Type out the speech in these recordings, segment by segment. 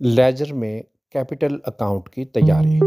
Laser में capital account की तैयारी।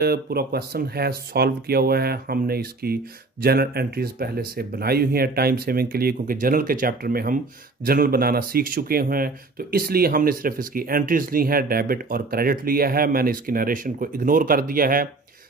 पूरा क्वेश्चन है सॉल्व किया हुआ है। हमने इसकी जनरल एंट्रीज पहले से बनाई हुई हैं टाइम सेविंग के लिए, क्योंकि जनरल के चैप्टर में हम जनरल बनाना सीख चुके हैं। तो इसलिए हमने सिर्फ इसकी एंट्रीज ली हैं, डेबिट और क्रेडिट लिया है। मैंने इसकी नरेशन को इग्नोर कर दिया है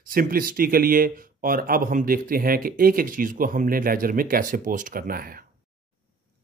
सिंप्लिसिटी के लिए। और अब हम देखते हैं कि एक एक चीज़ को हमने लेजर में कैसे पोस्ट करना है।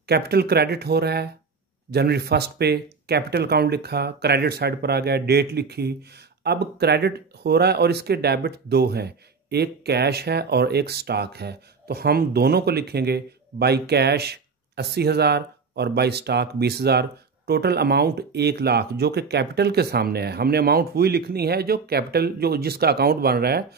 कैपिटल क्रेडिट हो रहा है जनवरी 1 पे, कैपिटल अकाउंट लिखा, क्रेडिट साइड पर आ गया, डेट लिखी। अब क्रेडिट हो रहा है और इसके डेबिट दो हैं, एक कैश है और एक स्टॉक है। तो हम दोनों को लिखेंगे, बाई कैश 80,000 और बाई स्टॉक 20,000। टोटल अमाउंट 1,00,000 जो कि कैपिटल के सामने है। हमने अमाउंट वही लिखनी है जो कैपिटल, जो जिसका अकाउंट बन रहा है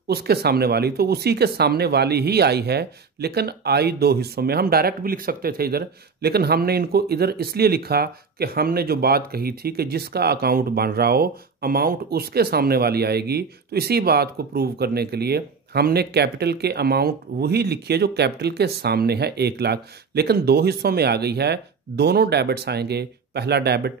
उसके सामने वाली, तो उसी के सामने वाली ही आई है। लेकिन आई दो हिस्सों में, हम डायरेक्ट भी लिख सकते थे इधर, लेकिन हमने इनको इधर इसलिए लिखा कि हमने जो बात कही थी कि जिसका अकाउंट बन रहा हो अमाउंट उसके सामने वाली आएगी। तो इसी बात को प्रूव करने के लिए हमने कैपिटल के अमाउंट वही लिखी है जो कैपिटल के सामने है 1,00,000, लेकिन दो हिस्सों में आ गई है। दोनों डेबिट्स आएंगे, पहला डेबिट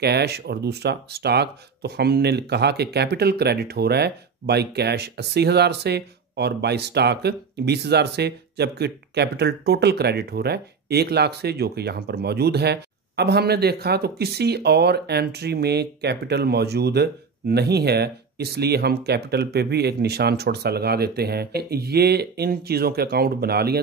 कैश और दूसरा स्टॉक। तो हमने कहा कि कैपिटल क्रेडिट हो रहा है बाई कैश 80,000 से और बाई स्टॉक 20,000 से, जबकि कैपिटल टोटल क्रेडिट हो रहा है 1,00,000 से, जो कि यहाँ पर मौजूद है। अब हमने देखा तो किसी और एंट्री में कैपिटल मौजूद नहीं है, इसलिए हम कैपिटल पे भी एक निशान छोटा सा लगा देते हैं। ये इन चीज़ों के अकाउंट बना लिए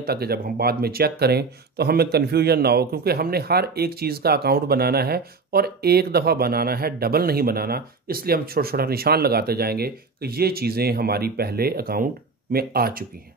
ताकि जब हम बाद में चेक करें तो हमें कन्फ्यूजन ना हो, क्योंकि हमने हर एक चीज़ का अकाउंट बनाना है और एक दफ़ा बनाना है, डबल नहीं बनाना। इसलिए हम छोटा छोटा निशान लगाते जाएंगे कि ये चीज़ें हमारी पहले अकाउंट में आ चुकी हैं।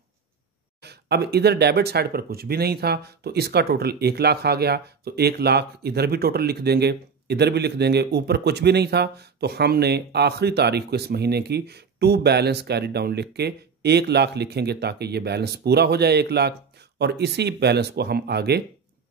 अब इधर डेबिट साइड पर कुछ भी नहीं था तो इसका टोटल 1,00,000 आ गया, तो 1,00,000 इधर भी टोटल लिख देंगे, इधर भी लिख देंगे। ऊपर कुछ भी नहीं था तो हमने आखिरी तारीख को इस महीने की टू बैलेंस कैरी डाउन लिख के 1,00,000 लिखेंगे ताकि ये बैलेंस पूरा हो जाए 1,00,000, और इसी बैलेंस को हम आगे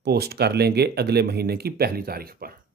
पोस्ट कर लेंगे अगले महीने की पहली तारीख पर।